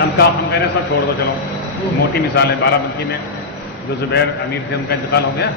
ہم کہہ رہے ہیں سب چھوڑ دو، چلو موٹی مثال ہے، بارہ بنکی میں جو زبیر امیر تھے ان کا انتقال ہو گیا،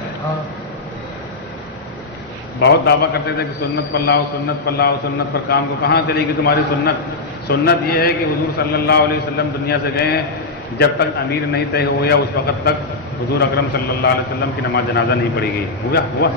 بہت دعویٰ کرتے تھے کہ سنت پر لاؤ، سنت پر لاؤ، سنت پر کام کو، کہاں چلے گی تمہاری سنت؟ سنت یہ ہے کہ حضور صلی اللہ علیہ وسلم دنیا سے گئے ہیں، جب تک امیر نہیں طے ہو یا اس وقت تک حضور اکرم صلی اللہ علیہ وسلم کی نماز جنازہ نہیں پڑھی گئی، ہوا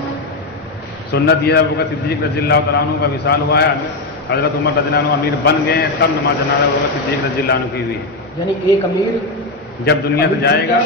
سنت یہ ہے ابو بکر صدیق رضی اللہ تعالیٰ عنہ کا وصال ہوا ہے، حضرت عمر رضی اللہ عنہ امیر بن گئے ہیں، تب نماز جنازہ ابو بکر صدیق رضی اللہ عنہ کی ہوئی ہے۔ یعنی ایک امیر جب دنیا سے جائے گا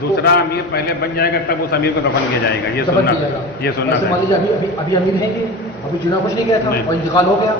دوسرا امیر پہلے بن جائے گا، تب اس امیر کو دفن کیا جائے گا، یہ سنت ہے۔ مان لیجیے ابھی امیر ہیں کہ ابھی چنا کچھ نہیں کیا تھا اور انتقال ہو گیا،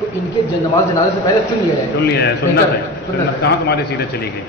تو ان کے نماز جنازے سے پہلے چن لیا ہے، سنت ہے۔ کہاں تمہاری سیرت چلی گئی؟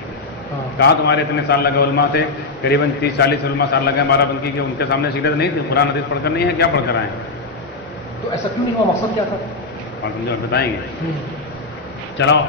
کہاں تمہارے اتنے سال لگے علماء تھے، قریباً 30-40 علماء سال لگے بارہ بنکی کے، ان کے سامنے سیرت نہیں تھی، قرآن حدیث پڑھ کر نہیں ہے، کیا پڑھ کر آئے؟ تو ایسا کیوں نہیں ہوا؟ مقصد کیا تھا؟ اور بتائیں گے۔ چلاؤ،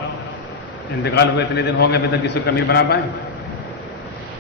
انتقال ہوئے اتنے دن ہو گئے، ابھی تک کسی کو امیر بنا پائے؟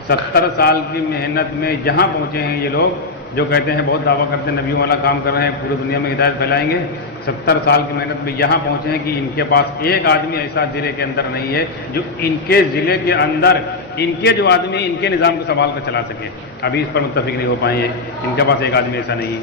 70 سال کی محنت میں جہاں پہنچے ہیں یہ لوگ، جو کہتے ہیں بہت دعویٰ کرتے ہیں نبیوں والا کام کر رہے ہیں، پوری دنیا میں ہدایت پھیلائیں گے، 70 سال کی محنت میں یہاں پہنچے ہیں کہ ان کے پاس ایک آدمی ایسا ضلع کے اندر نہیں ہے جو ان کے ضلع کے اندر ان کے جو آدمی ان کے نظام کو سنبھال کر چلا سکے۔ ابھی اس پر متفق نہیں ہو پائے ہیں، ان کے پاس ایک آدمی ایسا نہیں ہے۔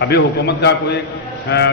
ابھی حکومت کا کوئی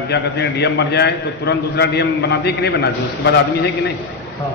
کیا کہتے ہیں ڈی ایم مر جائے تو ترنت دوسرا ڈی ایم بناتی ہے کہ نہیں بناتی؟ اس کے بعد آدمی ہے کہ نہیں؟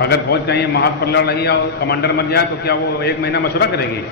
اگر فوج کہیں محاذ پر لڑ رہی ہے اور کمانڈر مر جائے تو کیا وہ 1 مہینہ مشورہ کرے گی؟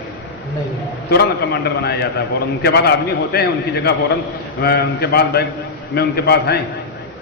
ترنت کمانڈر بنایا جاتا ہے فوراً، ان کے بعد آدمی ہوتے ہیں ان کی جگہ فوراً، ان کے بعد بیگ میں ان کے پاس ہیں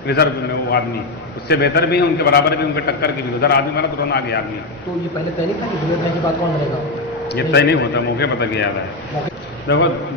ریزرو میں وہ آدمی، اس سے بہتر بھی ہیں، ان کے برابر بھی، ان کے ٹکر کی بھی، ادھر آدمی مارا ترنت آ گیا آدمی۔ تو یہ پہلے طے نہیں تھا کہ بزرگ کے بعد کون بنے گا؟ یہ طے نہیں ہوتا، موقع پتہ کیا جاتا ہے۔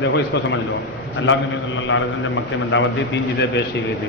دیکھو اس کو سمجھ لو، اللہ کے نبی صلی اللہ علیہ وسلم جب مکے میں دعوت دی، 3 چیزیں پیش کی گئی تھی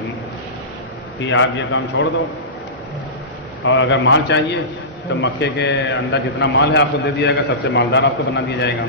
کہ آپ یہ کام چھوڑ دو، اور اگر مال چاہیے تو مکے کے اندر جتنا مال ہے آپ کو دے دیا جائے گا، سب سے مالدار آپ کو بنا دیا جائے گا۔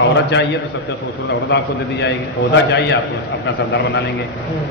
عورت چاہیے تو سب سے خوبصورت عورت آپ کو دے دی جائے گی، عہدہ چاہیے آپ کو اپنا سردار بنا لیں گے۔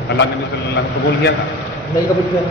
اللہ کے نبی صلی اللہ علیہ وسلم قبول کیا تھا؟ نہیں قبول کیا۔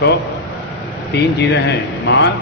تو 3 چیزیں ہیں، مال،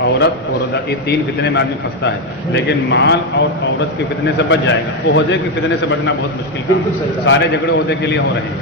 عورت اور عہدہ، یہ 3 فتنے میں آدمی پھنستا ہے، لیکن مال اور عورت کے فتنے سے بچ جائے گا۔ عہدے کے فتنے سے بچنا بہت مشکل ہے، سارے جھگڑے عہدے کے لیے ہو رہے ہیں،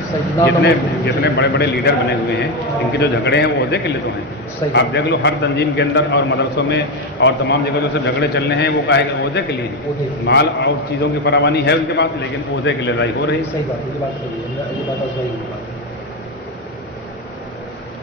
جتنے بڑے بڑے لیڈر بنے ہوئے ہیں ان کے جو جھگڑے ہیں وہ عہدے کے لیے تو ہیں۔ آپ دیکھ لو ہر تنظیم کے اندر اور مدرسوں میں اور تمام جگہ جو سے جھگڑے چل رہے ہیں وہ کہے کہ عہدے کے لیے ہیں، مال اور چیزوں کی فراوانی ہے ان کے پاس لیکن عہدے کے لیے لڑائی ہو رہی ہے۔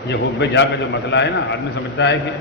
یہ حب جا کا جو مسئلہ ہے نا، آدمی سمجھتا ہے کہ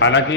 حالانکہ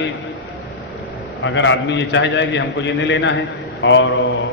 اگر آدمی یہ چاہ جائے کہ ہم کو یہ نہیں لینا ہے اور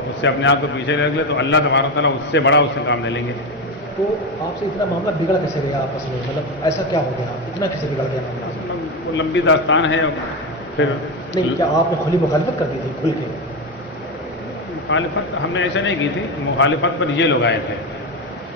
اس سے اپنے آپ کو پیچھے رکھ لے تو اللہ تبارک تعالیٰ اس سے بڑا اس سے کام لے لیں گے۔ تو آپ سے اتنا معاملہ بگڑ کیسے گیا آپس میں؟ مطلب ایسا کیا ہو گیا، اتنا کیسے بگڑ گیا معاملہ؟ وہ لمبی داستان ہے۔ پھر نہیں، کیا آپ نے کھلی مخالفت کر دی تھی کھل کے؟ مخالفت ہم نے ایسے نہیں کی تھی، مخالفت پر یہ لوگ آئے تھے،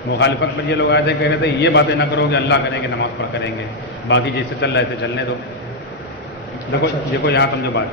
مخالفت پر یہ لوگ آئے تھے، کہہ رہے تھے یہ باتیں نہ کرو کہ اللہ کریں گے نماز پڑھ کریں گے، باقی جیسے چل رہے تھے چلنے دو۔ دیکھو یہاں سمجھو بات،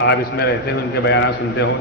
آپ اس میں رہتے ہو، ان کے بیانات سنتے ہو،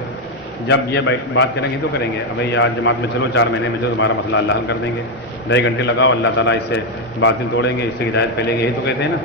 جب یہ بات کریں گے تو کریں گے، ابھی آج جماعت میں چلو 4 مہینے میں جو تمہارا مسئلہ اللہ حل کر دیں گے، 2 گھنٹے لگاؤ اللہ تعالیٰ اس سے باطن توڑیں گے، اس سے ہدایت پھیلے گی، یہی تو کہتے ہیں نا،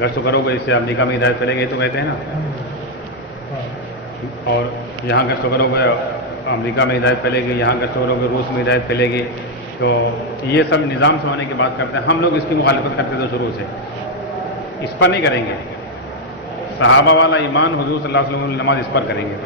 گشت کرو گے اس سے امریکہ میں ہدایت پھیلے گی، یہی تو کہتے ہیں نا، اور یہاں گشت کرو گے امریکہ میں ہدایت پھیلے گی، یہاں گشت کرو گے روس میں ہدایت پھیلے گی، تو یہ سب نظام سے ہونے کی بات کرتے ہیں۔ ہم لوگ اس کی مخالفت کرتے تھے شروع سے، اس پر نہیں کریں گے، صحابہ والا ایمان حضور صلی اللہ علیہ وسلم نماز اس پر کریں گے،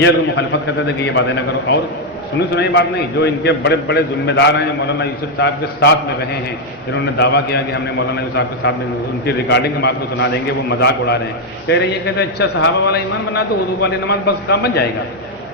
یہ لوگ مخالفت کرتے تھے کہ یہ باتیں نہ کرو۔ اور سنی بات نہیں، جو ان کے بڑے بڑے ذمہ دار ہیں جو مولانا یوسف صاحب کے ساتھ میں رہے ہیں، جنہوں نے دعویٰ کیا کہ ہم نے مولانا یوسف صاحب کے ساتھ میں، ان کی ریکارڈنگ کے بات کو سنا دیں گے، وہ مذاق اڑا رہے ہیں، کہہ رہے یہ کہتے ہیں اچھا صحابہ والا ایمان بنا تو حضور والی نماز بس کام بن جائے گا،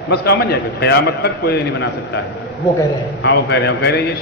بس کام بن جائے گا، قیامت تک کوئی نہیں بنا سکتا ہے۔ وہ کہہ رہے ہیں، ہاں وہ کہہ رہے ہیں یہ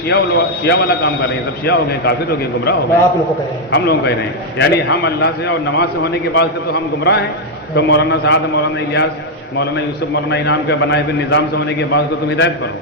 شیعہ والا کام کر رہے ہیں، سب شیعہ ہو گئے، کافر ہو گئے، گمراہ ہو گئے، آپ لوگوں کو کہہ رہے ہیں، ہم لوگ کہہ رہے ہیں، یعنی ہم اللہ سے اور نماز سے ہونے کے بعد سے تو ہم گمراہ ہیں، تو مولانا سعد، مولانا الیاس، مولانا یوسف، مولانا انعام کے بنائے ہوئے نظام سے ہونے کے بعد تو تم ہدایت پر ہو،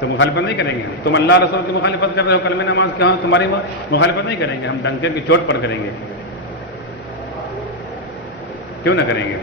تو مخالفت نہیں کریں گے۔ تم اللہ رسول کی مخالفت کر رہے ہو، کلمہ نماز کیا ہو، تمہاری مخالفت نہیں کریں گے، ہم ڈنکے کی چوٹ پر کریں گے، کیوں نہ کریں گے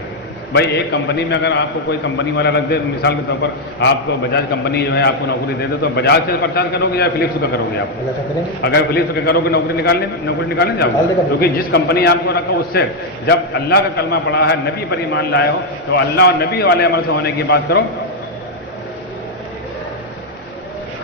بھائی؟ ایک کمپنی میں اگر آپ کو کوئی کمپنی والا رکھ دے، مثال کے طور پر آپ کو بجاج کمپنی جو ہے آپ کو نوکری دے دے، تو بجاج سے پرچار کرو گے یا فلپس کا کرو گے؟ آپ اگر فلپس کا کرو گے نوکری نکالنے جاؤ گے، کیونکہ جس کمپنی آپ کو رکھا اس سے جب اللہ کا کلمہ پڑھا ہے، نبی پر ایمان لائے ہو، تو اللہ اور نبی والے عمل سے ہونے کی بات کرو۔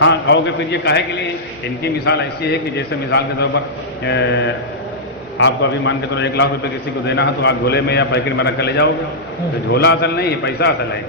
ہاں کھاؤ گے پھر یہ کہے کے لیے ان کی مثال ایسی ہے کہ جیسے مثال کے طور پر آپ کو ابھی مان کے طور 1 لاکھ روپے کسی کو دینا ہے تو آپ جھولے میں یا پیکٹ میں رکھ کر لے جاؤ گے. تو جھولا اصل نہیں ہے، پیسہ اصل ہے.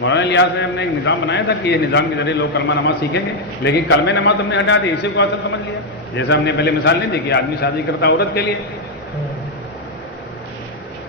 مولانا الیاس نے ہم نے ایک نظام بنایا تھا کہ یہ نظام کے ذریعے لوگ کلمہ نماز سیکھیں گے، لیکن کلمہ نماز ہم نے ہٹا دی، اسی کو اصل سمجھ لیا. جیسے ہم نے پہلے مثال نہیں دی کہ آدمی شادی کرتا عورت کے لیے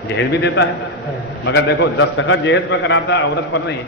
جہیز بھی دیتا ہے، مگر دیکھو دستخط جہیز پر کراتا ہے عورت پر نہیں.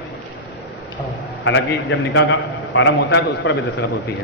حالانکہ جب نکاح کا فارم ہوتا ہے تو اس پر بھی دستخط ہوتی ہے،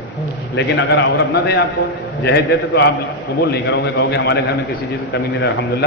لیکن اگر عورت نہ دے آپ کو جہیز دیتے تو آپ قبول نہیں کرو گے، کہو گے ہمارے گھر میں کسی چیز کی کمی نہیں ہے. الحمدللہ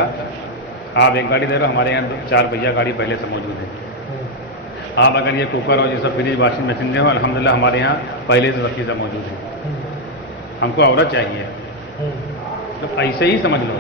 آپ ایک گاڑی دے رہے ہو، ہمارے یہاں 4 پہیہ گاڑی پہلے سے موجود ہے. آپ اگر یہ کوکر اور یہ سب فریج واشنگ مشین دے ہو، الحمدللہ ہمارے یہاں پہلے سے سب چیزیں موجود ہیں. ہم کو عورت چاہیے، تو ایسے ہی سمجھ لو.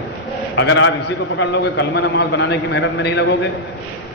اگر آپ اسی کو پکڑ لو گے، کلمہ نماز بنانے کی محنت میں نہیں لگو گے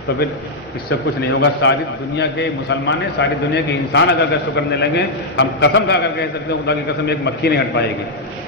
تو پھر اس سے کچھ نہیں ہوگا. ساری دنیا کے مسلمان ہیں، ساری دنیا کے انسان اگر کشت کرنے لگے، ہم قسم کھا کر کہہ سکتے ہیں خدا کی قسم ایک مکھی نہیں ہٹ پائے گی.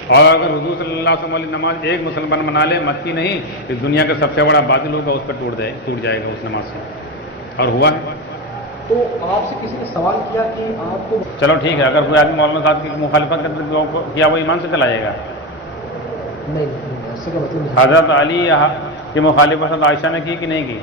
اور اگر حضور صلی اللہ علیہ وسلم والی نماز ایک مسلمان بنا لے، مکھی نہیں، اس دنیا کا سب سے بڑا باطل ہوگا اس پر ٹوٹ جائے گا اس نماز سے. اور ہوا ہے. تو آپ سے کسی نے سوال کیا کہ آپ کو چلو ٹھیک ہے، اگر کوئی آدمی مولانا صاحب کی مخالفت کیا وہ ایمان سے چلا جائے گا؟ نہیں، ایسے کا مطلب نہیں. حضرت علی کی مخالفت عائشہ نے کی کہ نہیں کی؟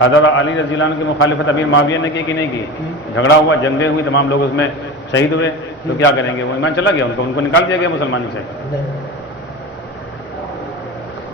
حضرت علی رضی اللہ عنہ کی مخالفت امیر معاویہ نے کی کہ نہیں کی؟ جھگڑا ہوا، جنگیں ہوئی، تمام لوگ اس میں شہید ہوئے، تو کیا کریں گے؟ وہ ایمان چلا گیا ان کو نکال دیا گیا مسلمانوں سے.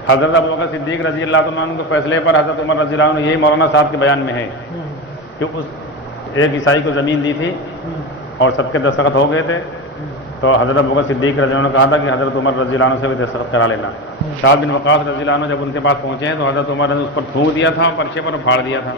حضرت ابوبکر صدیق رضی اللہ عنہ کے فیصلے پر حضرت عمر رضی اللہ عنہ، یہی مولانا صاحب کے بیان میں ہے کہ اس ایک عیسائی کو زمین دی تھی اور سب کے دستخط ہو گئے تھے، تو حضرت ابوبکر صدیق رضی اللہ عنہ نے کہا تھا کہ حضرت عمر رضی اللہ عنہ سے بھی دستخط کرا لینا. سعد بن وقاص رضی اللہ عنہ جب ان کے پاس پہنچے ہیں تو حضرت عمر نے اس پر تھوک دیا تھا، پرچے پر پھاڑ دیا تھا.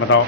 بتاؤ،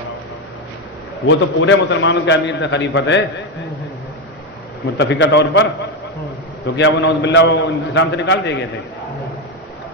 وہ تو پورے مسلمانوں کے امیر تھے، خلیفہ تھے متفقہ طور پر، تو کیا وہ نعوذ باللہ وہ اسلام سے نکال دیے گئے تھے؟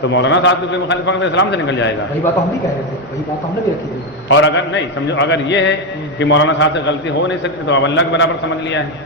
تو مولانا صاحب کو کوئی مخالفت اسلام سے نکل جائے گا. وہی بات ہم نہیں کہہ رہے تھے، وہی بات ہم نے بھی رکھی تھی. اور اگر نہیں سمجھو، اگر یہ ہے کہ مولانا صاحب سے غلطی ہو نہیں سکتی تو اب اللہ کے برابر سمجھ لیا ہے.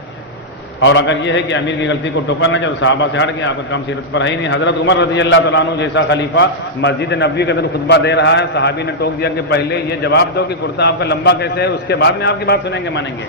اور اگر یہ ہے کہ امیر کی غلطی کو ٹوکا نہ جائے تو صحابہ سے ہٹ گیا، آپ کا کام سیرت پر ہے ہی نہیں. حضرت عمر رضی اللہ تعالیٰ عنہ جیسا خلیفہ مسجد نبوی کے اندر خطبہ دے رہا ہے، صحابی نے ٹوک دیا کہ پہلے یہ جواب دو کہ کرتا آپ کا لمبا کیسے ہے، اس کے بعد میں آپ کی بات سنیں گے، مانیں گے.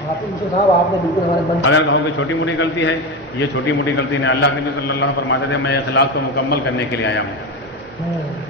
اگر کہو کہ چھوٹی موٹی غلطی ہے، یہ چھوٹی موٹی غلطی نہیں. اللہ نبی صلی اللہ علیہ وسلم فرماتے تھے میں اخلاق کو مکمل کرنے کے لیے آیا ہوں.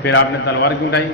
پھر آپ نے تلوار کیوں اٹھائی؟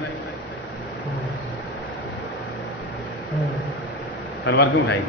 تلوار کیوں اٹھائی؟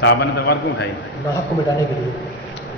صحابہ نے تلوار کیوں اٹھائی؟ حق کو مٹانے کے لیے.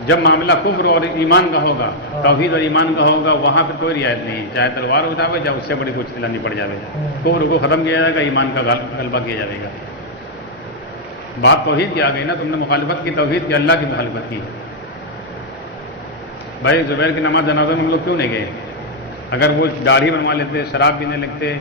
جب معاملہ کفر اور ایمان کا ہوگا، توحید اور ایمان کا ہوگا، وہاں پہ کوئی رعایت نہیں. چاہے تلوار اٹھاوے چاہے اس سے بڑی کچھ چلانی پڑ جائے، کفر کو ختم کیا جائے گا، ایمان کا غلبہ کیا جائے گا. بات توحید کی آ گئی نا، تم نے مخالفت کی توحید کی، اللہ کی مخالفت کی. بھائی زبیر کی نماز جنازہ میں ہم لوگ کیوں نہیں گئے؟ اگر وہ داڑھی بنوا لیتے، شراب پینے لگتے،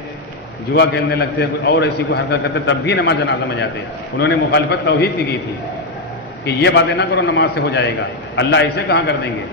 جوا کھیلنے لگتے، کوئی اور ایسی کوئی حرکت کرتے، تب بھی نماز جنازہ میں جاتے. انہوں نے مخالفت توحید کی تھی کہ یہ باتیں نہ کرو نماز سے ہو جائے گا، اللہ ایسے کہاں کر دیں گے.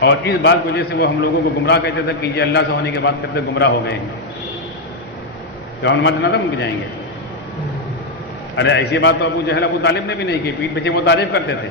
اور اس بات کی وجہ سے وہ ہم لوگوں کو گمراہ کہتے تھے کہ یہ اللہ سے ہونے کے بعد کرتے گمراہ ہو گئے ہیں، تو ہم نماز جنازہ میں جائیں گے. ارے ایسی بات تو ابو جہل ابو طالب نے بھی نہیں کی، پیٹھ پیچھے وہ تعریف کرتے تھے،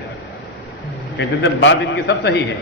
کہتے تھے بات ان کی سب صحیح ہے،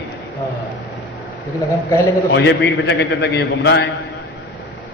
لیکن اگر ہم کہہ لیں گے تو اور یہ پیٹھ پیچھے کہتے تھے کہ یہ گمراہ ہیں.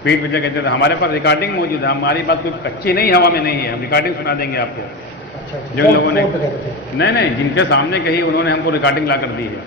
پیٹھ پیچھے کہتے تھے ہمارے پاس ریکارڈنگ موجود ہے، ہماری بات کوئی کچی نہیں ہوا میں نہیں ہے، ہم ریکارڈنگ سنا دیں گے آپ کو. جن لوگوں نے نہیں جن کے سامنے کہی انہوں نے ہم کو ریکارڈنگ لا کر دی ہے.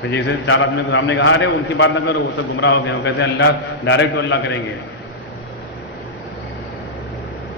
تو جیسے 4 آدمی کے سامنے کہا رہے ان کی بات نہ کرو، وہ تو گمراہ ہو گئے. وہ کہتے ہیں اللہ ڈائریکٹ تو اللہ کریں گے،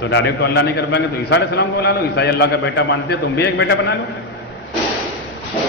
تو ڈائریکٹ تو اللہ نہیں کر پائیں گے تو عیسیٰ علیہ السلام کو بنا لو. عیسائی اللہ کا بیٹا مانتے تم بھی ایک بیٹا بنا لو.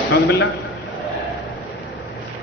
نعوذ باللہ.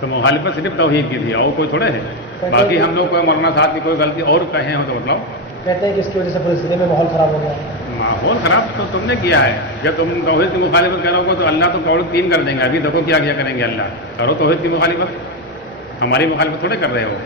تو مخالفت صرف توحید کی تھی اور کوئی تھوڑے ہے. باقی ہم لوگ کوئی مولانا صاحب کی کوئی غلطی اور کہیں ہو تو بتلاؤ. کہتے ہیں کہ اس کی وجہ سے پورے ضلع میں ماحول خراب ہو گیا. ماحول خراب تو تم نے کیا ہے. جب تم توحید کی مخالفت کرو گے تو اللہ تو کروڑ 3 کر دیں گے. ابھی دیکھو کیا کریں گے. اللہ کرو توحید کی مخالفت، ہماری مخالفت تھوڑے کر رہے ہو.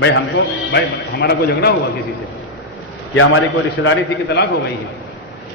بھائی ہم کو ہمارا کوئی جھگڑا ہوا کسی سے، یا ہماری کوئی رشتے داری تھی کہ طلاق ہو گئی ہے،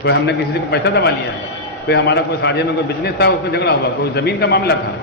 کوئی ہم نے کسی سے پیسہ دبا لیا ہے، کوئی ہمارا کوئی ساجے میں کوئی بزنس تھا اس میں جھگڑا ہوا، کوئی زمین کا معاملہ تھا،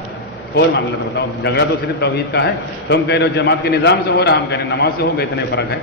اور معاملہ تھا. بتاؤ جھگڑا تو صرف توحید کا ہے. تم کہہ رہے ہو جماعت کے نظام سے ہو رہا، ہم کہہ رہے ہیں نماز سے ہو گئے، اتنے فرق ہے.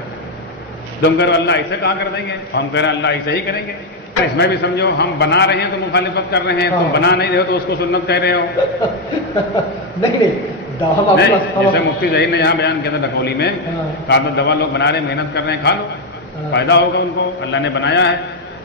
تم کہہ رہے ہو اللہ ایسے کہاں کر دیں گے، ہم کہہ رہے ہیں اللہ ایسے ہی کریں گے. اس میں بھی سمجھو ہم بنا رہے ہیں تو مخالفت کر رہے ہیں، تم بنا نہیں رہے ہو تو اس کو سنت کہہ رہے ہو. نہیں جیسے مفتی ظہیر نے یہاں بیان کیا تھا ڈھکولی میں، کہا دوا لوگ بنا رہے ہیں، محنت کر رہے ہیں، کھا لو، فائدہ ہوگا ان کو، اللہ نے بنایا ہے.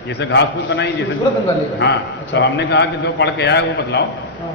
جیسے گھاس پھوس بنائی جیسے صورت بن ڈالے گا۔ ہاں تو ہم نے کہا کہ جو پڑھ کے آیا وہ بتلاؤ، ہاں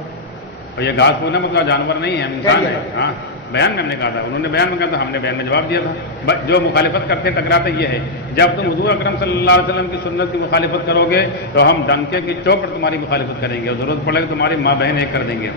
اور یہ گھاس پھوس ہے مطلب جانور نہیں ہے، ہم انسان ہے۔ ہاں بیان میں ہم نے کہا تھا، انہوں نے بیان میں کہا تھا، ہم نے بیان میں جواب دیا تھا۔ جو مخالفت کرتے ٹکراتے یہ ہے، جب تم حضور اکرم صلی اللہ علیہ وسلم کی سنت کی مخالفت کرو گے تو ہم ڈنکے کی چوٹ پر تمہاری مخالفت کریں گے، اور ضرورت پڑے گی تمہاری ماں بہن ایک کر دیں گے،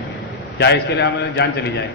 چاہے اس کے لیے ہماری جان چلی جائے،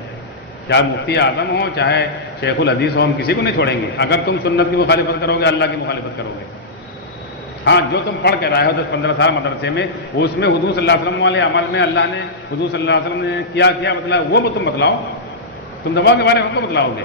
چاہے مفتی اعظم ہو چاہے شیخ الحدیث ہو، ہم کسی کو نہیں چھوڑیں گے اگر تم سنت کی مخالفت کرو گے، اللہ کی مخالفت کرو گے۔ ہاں جو تم پڑھ کے رہے ہو 10-15 سال مدرسے میں، اس میں حضور صلی اللہ علیہ وسلم والے عمل میں اللہ نے حضور صلی اللہ علیہ وسلم نے کیا بتلایا وہ تم بتلاؤ، تم دوا کے بارے میں ہم کو بتلاؤ گے؟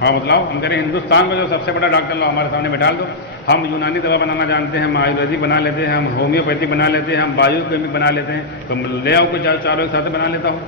ہاں بتلاؤ۔ ہم کہہ رہے ہیں ہندوستان میں جو سب سے بڑا ڈاکٹر لاؤ ہمارے سامنے بٹھا دو، ہم یونانی دوا بنانا جانتے ہیں، ہم آیورویدک بنا لیتے ہیں، ہم ہومیوپیتھی بنا لیتے ہیں، ہم بایو کیمک بنا لیتے ہیں، تم لے آؤ کو چاروں ایک ساتھ بنا لیتا ہوں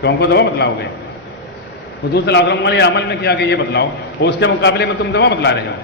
تو ہم کو دوا بتلاؤ گے؟ حضور صلی اللہ علیہ وسلم والے عمل میں کیا کہ یہ بتلاؤ، اور اس کے مقابلے میں تم دوا بتلا رہے ہو،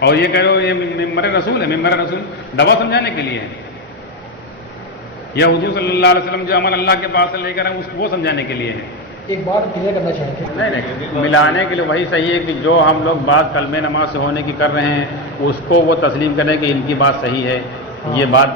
اور یہ کہہ رہے ہو یہ ممبر رسول ہے۔ ممبر رسول دوا سمجھانے کے لیے ہے، یا حضور صلی اللہ علیہ وسلم جو عمل اللہ کے پاس سے لے کر ہیں وہ سمجھانے کے لیے ہے؟ ایک بات کلیئر کرنا چاہیں گے، نہیں ملانے کے لیے وہی صحیح ہے کہ جو ہم لوگ بات کلمہ نماز سے ہونے کی کر رہے ہیں اس کو وہ تسلیم کریں کہ ان کی بات صحیح ہے، یہ بات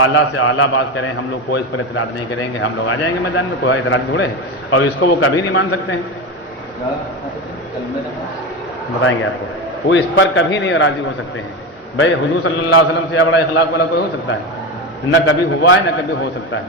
اعلیٰ سے اعلیٰ بات کریں، ہم لوگ کوئی اس پر اعتراض نہیں کریں گے، ہم لوگ آ جائیں گے میدان میں، کوئی اعتراض تھوڑے ہے، اور اس کو وہ کبھی نہیں مان سکتے ہیں، بتائیں گے آپ کو، وہ اس پر کبھی نہیں راضی ہو سکتے ہیں۔ بھائی حضور صلی اللہ علیہ وسلم سے بڑا اخلاق والا کوئی ہو سکتا ہے؟ نہ کبھی ہوا ہے نہ کبھی ہو سکتا ہے۔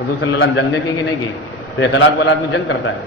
حضور صلی اللہ علیہ وسلم جنگیں کی کہ نہیں کی؟ تو اخلاق والا آدمی جنگ کرتا ہے۔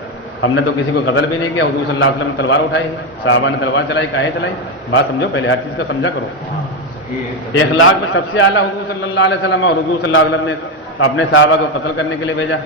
ہم نے تو کسی کو قتل بھی نہیں کیا، حضور صلی اللہ علیہ وسلم نے تلوار اٹھائی، صحابہ نے تلوار چلائی، کاہے چلائی؟ بات سمجھو پہلے، ہر چیز کا سمجھا کرو۔ اخلاق میں سب سے اعلیٰ حضور صلی اللہ علیہ وسلم، اور حضور صلی اللہ علیہ وسلم نے اپنے صحابہ کو قتل کرنے کے لیے بھیجا،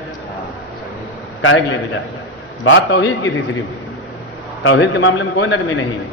کاہے کے لیے بھیجا؟ بات توحید کی تھی، صرف توحید کے معاملے میں کوئی نرمی نہیں ہے،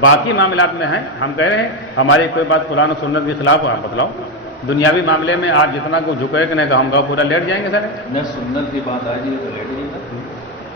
باقی معاملات میں ہیں۔ ہم کہہ رہے ہیں ہماری کوئی بات قرآن و سنت کے خلاف ہو آپ بتلاؤ، دنیاوی معاملے میں آپ جتنا کو جھکے کہ نہیں کہ ہم گاؤں پورا لیٹ جائیں گے سر؟ نہ سنت کی بات آ جائے تو لیٹ نہیں گا۔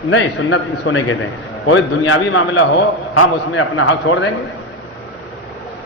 نہیں، سنت اس کو نہیں کہتے ہیں، کوئی دنیاوی معاملہ ہو ہم اس میں اپنا حق چھوڑ دیں گے،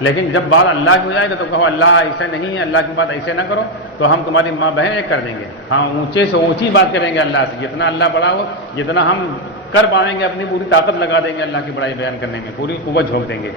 لیکن جب بات اللہ کی ہو جائے گا تو کہو اللہ ایسا نہیں ہے، اللہ کی بات ایسے نہ کرو، تو ہم تمہاری ماں بہن ایک کر دیں گے۔ ہاں اونچے سے اونچی بات کریں گے اللہ سے، جتنا اللہ بڑا ہو، جتنا ہم کر پائیں گے اپنی پوری طاقت لگا دیں گے اللہ کی بڑائی بیان کرنے میں، پوری قوت جھونک دیں گے۔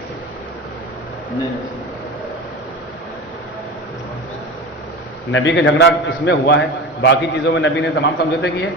نبی کا جھگڑا اس میں ہوا ہے، باقی چیزوں میں نبی نے تمام سمجھوتے کیے۔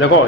دیکھو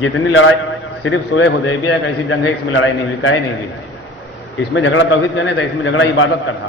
جتنی لڑائی، صرف صلح حدیبیہ ایک ایسی جنگ ہے اس میں لڑائی نہیں ہوئی، کاہے نہیں ہوئی؟ اس میں جھگڑا توحید کا نہیں تھا، اس میں جھگڑا عبادت کا تھا۔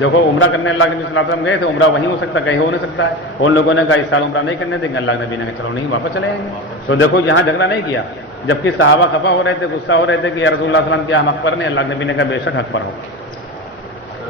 دیکھو عمرہ کرنے اللہ کے نبی صلی اللہ علیہ وسلم گئے تھے، عمرہ وہیں ہو سکتا ہے، کہیں ہو نہیں سکتا ہے، ان لوگوں نے کہا اس سال عمرہ نہیں کرنے دیں گے، اللہ کے نبی نے کہا چلو نہیں واپس چلے جائیں گے۔ تو دیکھو یہاں جھگڑا نہیں کیا، جبکہ صحابہ خفا ہو رہے تھے، غصہ ہو رہے تھے کہ یا رسول اللہ صلی اللہ علیہ وسلم کیا ہم حق پر نہیں؟ اللہ کے نبی نے کہا بے شک حق پر ہو۔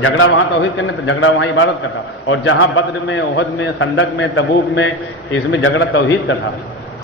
جھگڑا وہاں توحید کرنے تھا، جھگڑا وہاں عبادت کا تھا، اور جہاں بدر میں، احد میں، خندق میں، تبوک میں، اس میں جھگڑا توحید کا تھا۔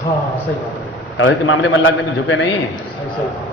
ہاں صحیح بات، توحید کے معاملے میں اللہ کے نبی جھکے نہیں ہیں، صحیح،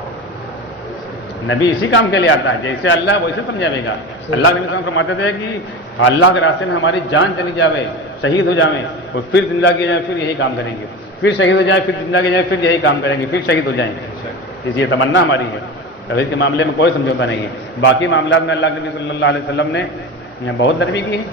نبی اسی کام کے لیے آتا ہے، جیسے اللہ ویسے سمجھاوے گا۔ اللہ کے نبی فرماتے تھے کہ اللہ کے راستے میں ہماری جان چلی جاوے، شہید ہو جائیں، اور پھر زندہ کیے جائیں، پھر یہی کام کریں گے، پھر شہید ہو جائیں، پھر زندہ کیے جائیں، پھر یہی کام کریں گے، پھر شہید ہو جائیں گے۔ اس یہ تمنا ہماری ہے، توحید کے معاملے میں کوئی سمجھوتا نہیں ہے۔ باقی معاملات میں اللہ کے نبی صلی اللہ علیہ وسلم نے بہت نرمی کی ہے۔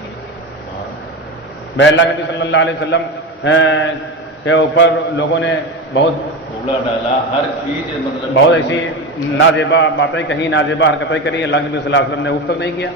بھائی اللہ کے نبی صلی اللہ علیہ وسلم کے اوپر لوگوں نے بہت ڈالا، ہر چیز مطلب بہت ایسی نازیبا باتیں کہیں، نازیبا حرکتیں کری، اللہ کے نبی صلی اللہ علیہ وسلم نے اس تک نہیں کیا،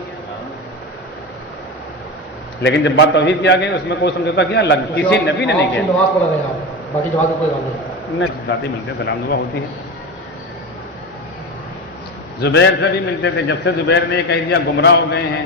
لیکن جب بات توحید کی آ گئی اس میں کوئی سمجھوتا کیا؟ اللہ کسی نبی نے نہیں کیا۔ نماز پڑھ رہے ہیں آپ، باقی جواب کوئی بات نہیں، نہیں ذاتی ملتے ہیں، سلام دعا ہوتی ہے۔ زبیر سے بھی ملتے تھے، جب سے زبیر نے یہ کہہ دیا گمراہ ہو گئے ہیں،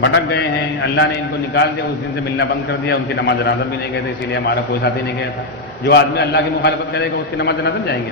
بھٹک گئے ہیں، اللہ نے ان کو نکال دیا، اس دن سے ملنا بند کر دیا، ان کی نماز جنازہ بھی نہیں گئے تھے، اسی لیے ہمارا کوئی ساتھی نہیں گیا تھا۔ جو آدمی اللہ کی مخالفت کرے گا اس کی نماز جنازہ جائیں گے۔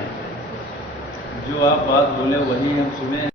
جو آپ بات بولے وہی ہم سنیں۔